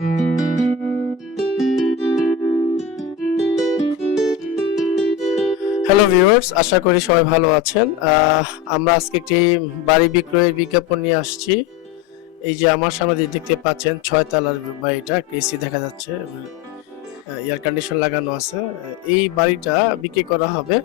Hello viewers, আশা করি সবাই ভালো আছেন। আমরা আজকে একটি বাড়ি বিক্রয়ের বিজ্ঞাপন নিয়ে আসছি। এই যে আমার সামনে যে দেখতে পাচ্ছেন ৬ তলার বাড়িটা, এসি দেখা যাচ্ছে, এয়ার কন্ডিশন লাগানো আছে। এই বাড়িটা বিক্রি করা হবে।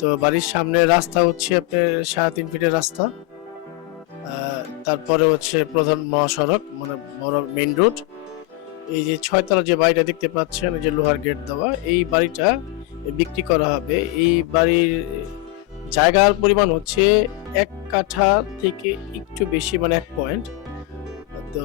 তো বাড়ির সামনে রাস্তা হচ্ছে আপনার ৩.৫ ফিটের রাস্তা। তারপরে হচ্ছে প্রধান মহাসড়ক, মানে বড় মেইন রোড। এই যে ৬ তলার যে বাড়িটা দেখতে পাচ্ছেন, এই যে লোহার গেট দেওয়া, এই বাড়িটা বিক্রি করা হবে। এই বাড়ির জায়গার পরিমাণ হচ্ছে ১ কাঠা থেকে একটু বেশি, মানে ১ পয়েন্ট। তো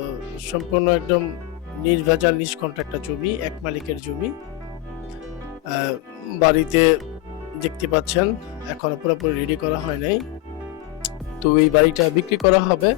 সম্পূর্ণ একদম নির্ভেজাল নিষ্কণ্ঠ একটা জমি, এক মালিকের জমি। বাড়িতে দেখতে পাচ্ছেন এখনো পুরোপুরি রেডি করা হয় নাই। তো এই বাড়িটা বিক্রি করা হবে।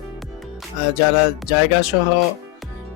যারা জায়গা সহ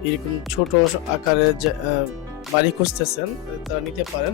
এরকম ছোট আকারের বাড়ি খুঁজতেছেন তারা নিতে পারেন।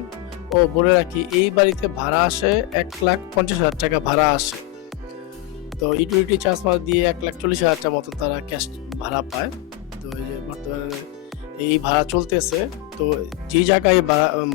ও বলে রাখি, এই বাড়িতে ভাড়া আসে ১,৫০,০০০ টাকা ভাড়া আসে। তো ইউটিলিটি চার্জ দিয়ে ১,৪০,০০০ টাকা মতো তারা ক্যাশ ভাড়া পায়। তো এই যে বর্তমানে এই ভাড়া চলতেছে। তো যে জায়গায়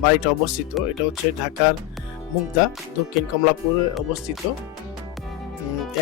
বাড়িটা অবস্থিত, এটা হচ্ছে ঢাকার মুগদা, দক্ষিণ কমলাপুরে অবস্থিত।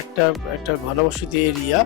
একটা একটা ঘনবসতি এরিয়া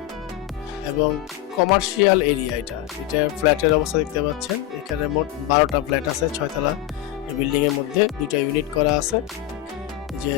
এবং কমার্শিয়াল এরিয়া। এটা ফ্ল্যাটের অবস্থা দেখতে পাচ্ছেন। এখানে মোট ১২টা ফ্ল্যাট আছে। ৬ তলা বিল্ডিং এর মধ্যে ২টা ইউনিট করা আছে। যে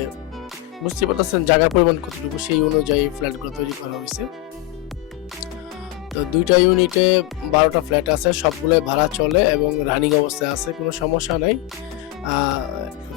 বুঝতে পারতেছেন জায়গার পরিমাণ কতটুকু, সেই অনুযায়ী ফ্ল্যাটগুলো তৈরি করা হয়েছে। তো ২টা ইউনিটে ১২টা ফ্ল্যাট আছে, সবগুলোই ভাড়া চলে এবং রানিং অবস্থায় আছে, কোনো সমস্যা নাই।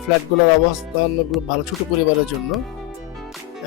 ফ্ল্যাটগুলোর অবস্থানগুলো ভালো, ছোট পরিবারের জন্য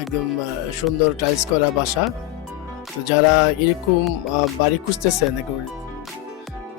একদম সুন্দর টাইলস করা বাসা। তো যারা এরকম বাড়ি খুঁজতেছেন, একদম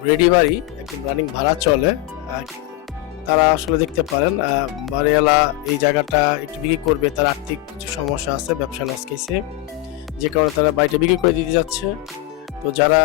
রেডি বাড়ি, একদম রানিং ভাড়া চলে, তারা আসলে দেখতে পারেন। বাড়িওয়ালা এই জায়গাটা একটু বিক্রি করবে, তার আর্থিক কিছু সমস্যা আছে, ব্যবসা লস খেয়েছে, যে কারণে তারা বাড়িটা বিক্রি করে দিতে যাচ্ছে। তো যারা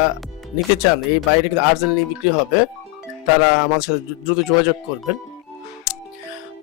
নিতে চান, এই বাড়িটা কিন্তু আর্জেন্টলি বিক্রি হবে, তারা আমাদের সাথে দ্রুত যোগাযোগ করবেন।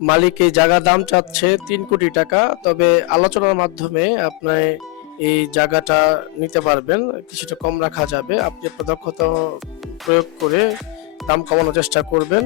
মালিক এই জায়গার দাম চাচ্ছে ৩ কোটি টাকা, তবে আলোচনার মাধ্যমে আপনি এই জায়গাটা নিতে পারবেন, কিছুটা কম রাখা যাবে। আপনি আপনার দক্ষতা প্রয়োগ করে দাম কমানোর চেষ্টা করবেন,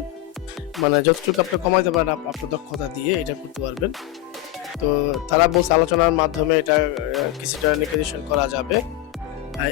মানে যতটুকু আপনি কমাইতে পারেন আপনার দক্ষতা দিয়ে এটা করতে পারবেন। তো তারা বলছে আলোচনার মাধ্যমে এটা কিছুটা নেগোসিয়েশন করা যাবে।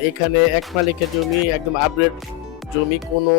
এখানে এক মালিকের জমি, একদম আপগ্রেড জমি, কোনো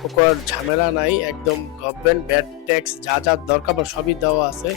প্রকার ঝামেলা নাই, একদম গভর্নমেন্ট ব্যাড ট্যাক্স যা যা দরকার সবই দেওয়া আছে।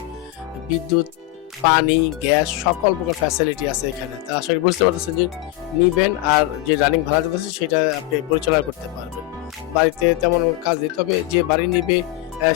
বিদ্যুৎ, পানি, গ্যাস, সকল প্রকার ফ্যাসিলিটি আছে এখানে। তা আশা করি বুঝতে পারতেছেন যে নিবেন, আর যে রানিং ভাড়া দিতেছে সেটা আপনি পরিচালনা করতে পারবেন। বাড়িতে তেমন কাজ নেই, তবে যে বাড়ি নিবে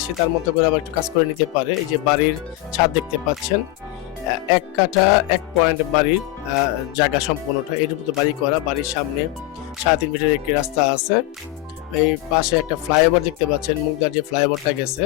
সে তার মতো করে আবার একটু কাজ করে নিতে পারে। এই যে বাড়ির ছাদ দেখতে পাচ্ছেন, ১ কাঠা ১ পয়েন্ট বাড়ির জায়গা সম্পূর্ণটা, এর মতো বাড়ি করা। বাড়ির সামনে ৩.৫ মিটার একটি রাস্তা আছে। এই পাশে একটা ফ্লাইওভার দেখতে পাচ্ছেন, মুগদার যে ফ্লাইওভারটা গেছে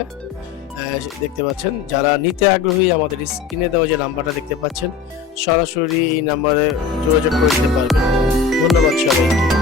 দেখতে পাচ্ছেন। যারা নিতে আগ্রহী, আমাদের স্ক্রিনে দেওয়া যে নাম্বারটা দেখতে পাচ্ছেন, সরাসরি এই নাম্বারে যোগাযোগ করে নিতে পারবেন। ধন্যবাদ সবাইকে।